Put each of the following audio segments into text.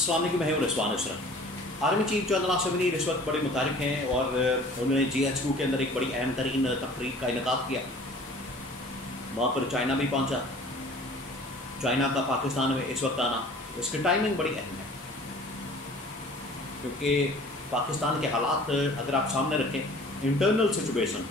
अस्सलाम वालेकुम, मैं हूं Rizwan Ashraf. Army chief general assembly इस वक्त बड़े मुतारिक हैं और उन्होंने GHQ के अंदर एक बड़ी अहम तरीन तकरीब का इनेकाद किया। वहाँ पर चाइना भी पहुँचा। चाइना का पाकिस्तान में इस वक्त आना, इसकी टाइमिंग बड़ी अहम है क्योंकि पाकिस्तान के हालात अगर आप सामने रखें, इंटरनल सिचुएशन,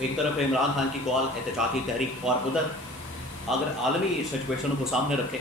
एक तरफ इमरान खान की कॉल एहतजाजी तहरीक और उधर अगर आलमी सिचुएशन को सामने रखें,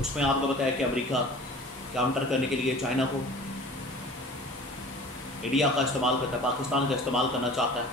उसमें आपको बताया कि अमेरिका काउंटर करने के लिए चाइना को, इंडिया का इस्तेमाल करता है, पाकिस्तान का इस्तेमाल करना चाहता है,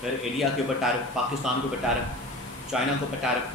फिर इंडिया के ऊपर टैरिफ, पाकिस्तान के ऊपर टैरिफ, चाइना के ऊपर टैरिफ।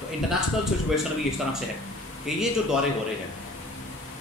तो इंटरनेशनल सिचुएशन भी इस तरह से है कि ये जो दौरे हो रहे हैं,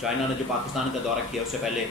चाइना ने जो पाकिस्तान का दौरा किया, उससे पहले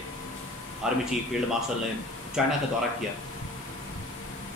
आर्मी चीफ फील्ड मार्शल ने चाइना का दौरा किया,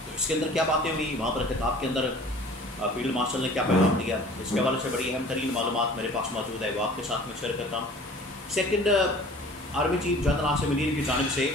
तो इसके अंदर क्या बातें हुई, वहाँ पर खिताब के अंदर फील्ड मार्शल ने क्या पैगाम दिया, इसके हवाले से बड़ी अहम तरीन मालूमात मेरे पास मौजूद है, वो आपके साथ में शेयर करता हूँ। Second, army chief general assembly की जानिब से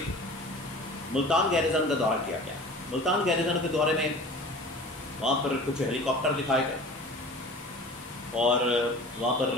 मुल्तान गैरिजन का दौरा किया गया। मुल्तान गैरिजन के दौरे में वहाँ पर कुछ हेलीकॉप्टर दिखाए गए और वहाँ पर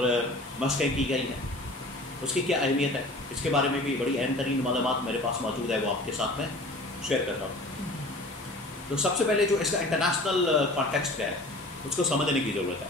मशक़ें की गई हैं। उसकी क्या अहमियत है, इसके बारे में भी बड़ी अहम तरीन मालूमात मेरे पास मौजूद है, वो आपके साथ में शेयर करता हूँ। तो सबसे पहले जो इसका इंटरनेशनल कॉन्टेक्स्ट है, उसको समझने की ज़रूरत है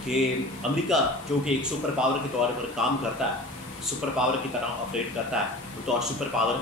कि अमेरिका जो कि एक सुपर पावर के तौर पर काम करता है, सुपर पावर की तरह ऑपरेट करता है, तो और सुपर पावर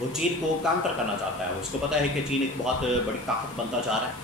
वो चीन को काउंटर करना चाहता है। उसको पता है कि चीन एक बहुत बड़ी ताकत बनता जा रहा है।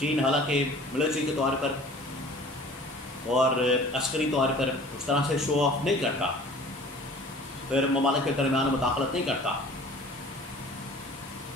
चीन हालांकि मिलिट्री के तौर पर और अस्करी तौर पर उस तरह से शो ऑफ नहीं करता, फिर ममालिक के दरमियान मुदाखलत नहीं करता,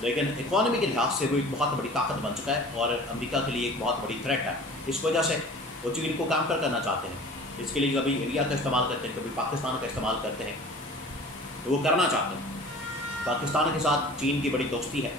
लेकिन इकॉनमी के लिहाज से वो एक बहुत बड़ी ताकत बन चुका है और अमेरिका के लिए एक बहुत बड़ी थ्रेट है। इस वजह से वो चीन को काउंटर करना चाहते हैं। इसके लिए कभी इंडिया का इस्तेमाल करते हैं, कभी पाकिस्तान का इस्तेमाल करते हैं, तो वो करना चाहते हैं। पाकिस्तान के साथ चीन की बड़ी दोस्ती है,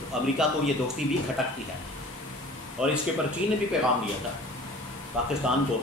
तो अमेरिका को ये दोस्ती भी खटकती है और इसके ऊपर चीन ने भी पैगाम दिया था पाकिस्तान को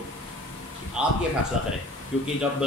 कि आप ये फैसला करें, क्योंकि जब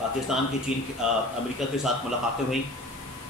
पाकिस्तान की अमेरिका के साथ मुलाकातें हुई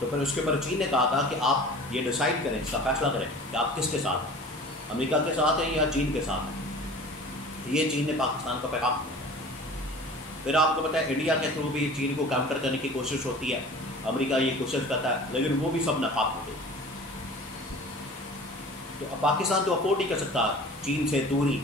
तो फिर उसके ऊपर चीन ने कहा था कि आप ये डिसाइड करें, इसका फैसला करें कि आप किसके साथ हैं, अमेरिका के साथ हैं या चीन के साथ हैं। ये चीन ने पाकिस्तान का पैगाम दिया। फिर आपको पता है इंडिया के थ्रू भी चीन को काउंटर करने की कोशिश होती है, अमेरिका ये कोशिश करता है, लेकिन वो भी सब नाकाम होते हैं। तो अब पाकिस्तान तो अफोर्ड नहीं कर सकता चीन से दूरी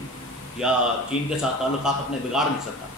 या चीन के साथ ताल्लुकात अपने बिगाड़ नहीं सकता।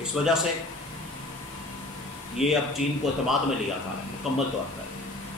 इस वजह से ये अब चीन को एतमाद में लिया था मुकम्मल तौर पर,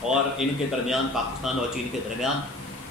और इनके दरमियान, पाकिस्तान और चीन के दरमियान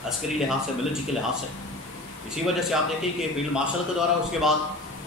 अस्करी लिहाज से, मिलिट्री के लिहाज से, इसी वजह से आप देखें कि फील्ड मार्शल का दौरा, उसके बाद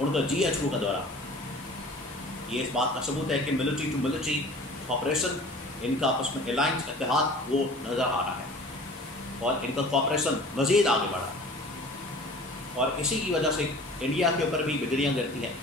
उनका GHQ का दौरा, ये इस बात का सबूत है कि मिलिट्री टू मिलिट्री कॉपरेशन, इनका आपस में अलायंस, इत्तेहाद, वो नज़र आ रहा है और इनका कॉपरेशन मज़ीद आगे बढ़ा। और इसी की वजह से इंडिया के ऊपर भी बिजलियाँ गिरती हैं,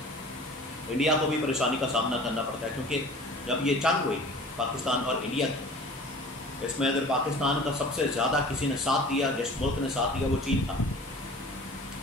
इंडिया को भी परेशानी का सामना करना पड़ता है, क्योंकि जब ये जंग हुई पाकिस्तान और इंडिया की, इसमें अगर पाकिस्तान का सबसे ज़्यादा किसी ने साथ दिया, जिस मुल्क ने साथ दिया, वो चीन था।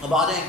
अब आ जाए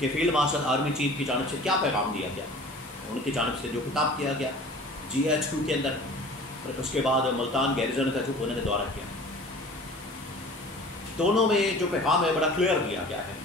कि फील्ड मार्शल आर्मी चीफ की जानिब से क्या पैगाम दिया गया, उनकी जानिब से जो खिताब किया गया GHQ के अंदर, और उसके बाद मुल्तान गैरिजन का जो उन्होंने दौरा किया, दोनों में जो पैगाम है बड़ा क्लियर दिया गया है।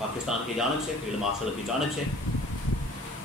पाकिस्तान की जानिब से, फील्ड मार्शल की जानिब से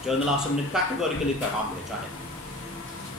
जनरल आसम ने कैटेगोरिकली पैगाम भेजा है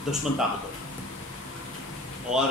दुश्मन ताकतों। और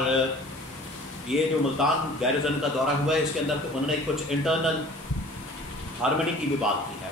ये जो मुल्तान गैरिजन का दौरा हुआ है, इसके अंदर तो उन्होंने कुछ इंटरनल हार्मनी की भी बात की है।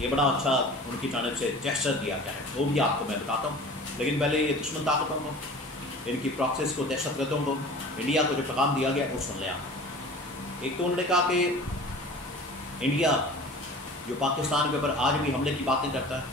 ये बड़ा अच्छा उनकी जानिब से जेस्चर दिया गया है, वो भी आपको मैं बताता हूँ। लेकिन पहले ये दुश्मन ताकतों को, इनकी प्रॉक्सिस को, दहशतगर्दों को, इंडिया को जो पैगाम दिया गया वो सुन लिया। एक तो उन्होंने कहा कि इंडिया जो पाकिस्तान के ऊपर आज भी हमले की बातें करता है,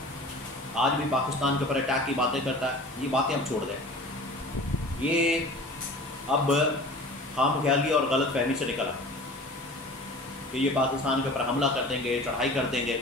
आज भी पाकिस्तान के ऊपर अटैक की बातें करता है, ये बातें हम छोड़ दें। ये अब खाम ख्याली और गलत फहमी से निकला कि ये पाकिस्तान के ऊपर हमला कर देंगे, चढ़ाई कर देंगे।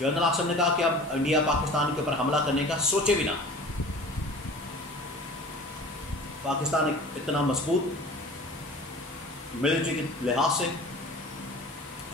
जनरल आसम ने कहा कि अब इंडिया पाकिस्तान के ऊपर हमला करने का सोचे भी ना। पाकिस्तान इतना मजबूत मिलिट्री के लिहाज से,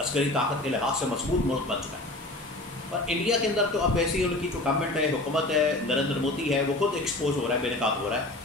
अस्करी ताकत के लिहाज से मजबूत मुल्क बन चुका है, और इंडिया के अंदर तो अब वैसे ही उनकी जो गवर्नमेंट है, हुकूमत है, नरेंद्र मोदी है, वो खुद एक्सपोज हो रहा है, बेनकाब हो रहा है,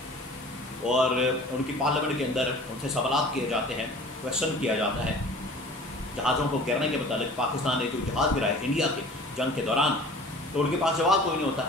और उनकी पार्लियामेंट के अंदर उनसे सवालात किए जाते हैं, क्वेश्चन किया जाता है جہازوں کو گرنے کے متعلق پاکستان نے جو جہاز گرائے انڈیا کے جنگ کے دوران، تو ان کے پاس جواب کوئی نہیں ہوتا،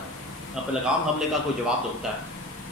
نہ پہلگام حملے کا کوئی جواب ہوتا ہے،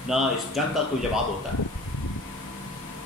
نہ اس جنگ کا کوئی جواب ہوتا ہے.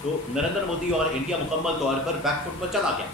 تو نریندر مودی اور انڈیا مکمل طور پر بیک فٹ پر چلا گیا.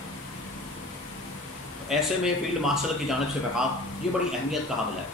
ایسے میں فیلڈ مارشل کی جانب سے پیغام یہ بڑی اہمیت کا حامل ہے،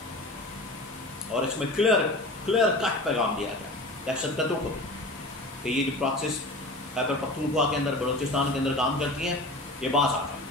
اور اس میں کلیئر کٹ پیغام دیا گیا دہشت گردوں کو کہ یہ جو پراکسس خیبر پختونخوا کے اندر، بلوچستان کے اندر کام کرتی ہیں، یہ باز آ جائیں،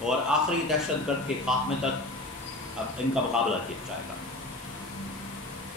اور آخری دہشت گرد کے خاتمے تک اب ان کا مقابلہ کیا جائے گا.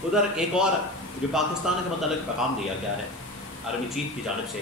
ادھر ایک اور جو پاکستان کے متعلق پیغام دیا گیا ہے آرمی چیف کی جانب سے،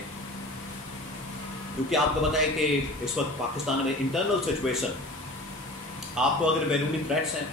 کیونکہ آپ کو بتائیں کہ اس وقت پاکستان میں انٹرنل سچویشن، آپ کو اگر بیرونی تھریٹس ہیں،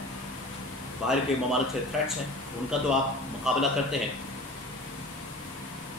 باہر کے ممالک سے تھریٹس ہیں، ان کا تو آپ مقابلہ کرتے ہیں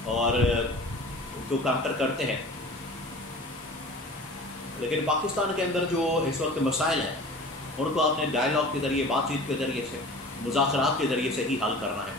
اور ان کو کاؤنٹر کرتے ہیں، لیکن پاکستان کے اندر جو اس وقت مسائل ہیں ان کو آپ نے ڈائلاگ کے ذریعے، بات چیت کے ذریعے سے، مذاکرات کے ذریعے سے ہی حل کرنا ہے.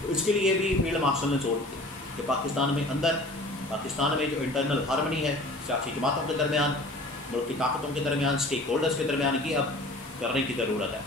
تو اس کے لیے بھی فیلڈ مارشل نے زور دیا کہ پاکستان میں جو انٹرنل ہارمنی ہے سیاسی جماعتوں کے درمیان، ملک کی طاقتوں کے درمیان، اسٹیک ہولڈرز کے درمیان، یہ اب کرنے کی ضرورت ہے،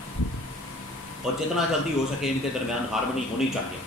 اور جتنا جلدی ہو سکے ان کے درمیان ہارمنی ہونی چاہیے.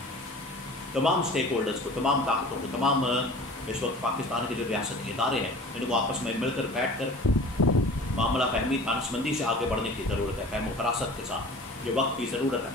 تمام اسٹیک ہولڈرز کو، تمام طاقتوں کو، تمام اس وقت پاکستان کے جو ریاست ادارے ہیں، ان کو آپس میں مل کر بیٹھ کر معاملہ فہمی، دانشمندی سے آگے بڑھنے کی ضرورت ہے، فہم و فراست کے ساتھ. یہ وقت کی ضرورت ہے،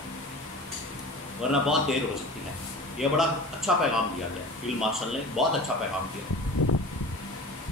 ورنہ بہت دیر ہو سکتی ہے. یہ بڑا اچھا پیغام دیا گیا، فیلڈ مارشل نے بہت اچھا پیغام دیا.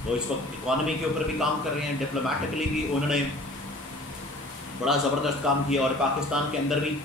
وہ اس وقت اکانومی کے اوپر بھی کام کر رہے ہیں، ڈپلومیٹکلی بھی انہوں نے بڑا زبردست کام کیا، اور پاکستان کے اندر بھی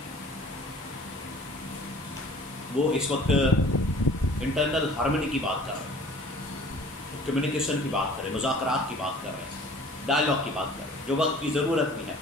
وہ اس وقت انٹرنل ہارمنی کی بات کر رہے ہیں، کمیونیکیشن کی بات کر رہے ہیں، مذاکرات کی بات کر رہے ہیں، ڈائلاگ کی بات کر رہے ہیں، جو وقت کی ضرورت بھی ہے.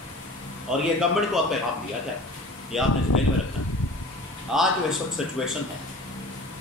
اور یہ گورنمنٹ کو اب پیغام دیا جائے، یہ آپ نے ذہن میں رکھنا ہے. آج جو اس وقت سچویشن ہے،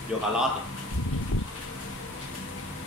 جو حالات ہیں،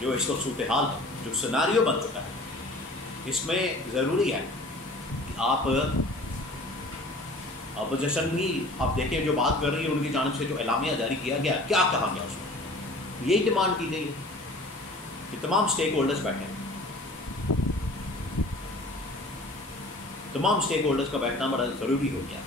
جو اس وقت صورتحال ہے، جو سیناریو بن چکا ہے، اس میں ضروری ہے کہ آپ اپوزیشن بھی آپ دیکھیں جو بات کر رہی ہے، ان کی جانب سے جو اعلامیہ جاری کیا گیا، کیا کہا گیا اس میں؟ یہی ڈیمانڈ کی گئی ہے کہ تمام اسٹیک ہولڈرز بیٹھیں، تمام اسٹیک ہولڈرز کا بیٹھنا بڑا ضروری ہو گیا.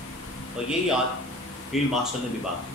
اور یہی آج فیلڈ مارشل نے بھی بات کی.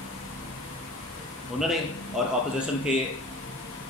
انہوں نے اور اپوزیشن کے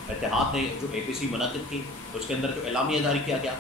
اتحاد نے جو APC منعقد کی، اس کے اندر جو اعلامیہ جاری کیا گیا،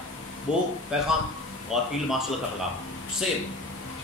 وہ پیغام اور فیلڈ مارشل کا پیغام سیم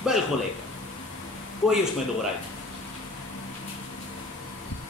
بالکل ایک، کوئی اس میں دو رائے نہیں.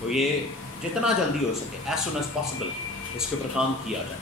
تو یہ جتنا جلدی ہو سکے ایز سون ایز پاسبل اس کے اوپر کام کیا جائے،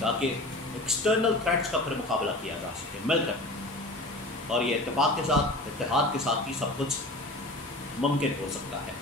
تاکہ ایکسٹرنل تھریٹس کا پھر مقابلہ کیا جا سکے مل کر. اور یہ اتفاق کے ساتھ، اتحاد کے ساتھ ہی سب کچھ ممکن ہو سکتا ہے.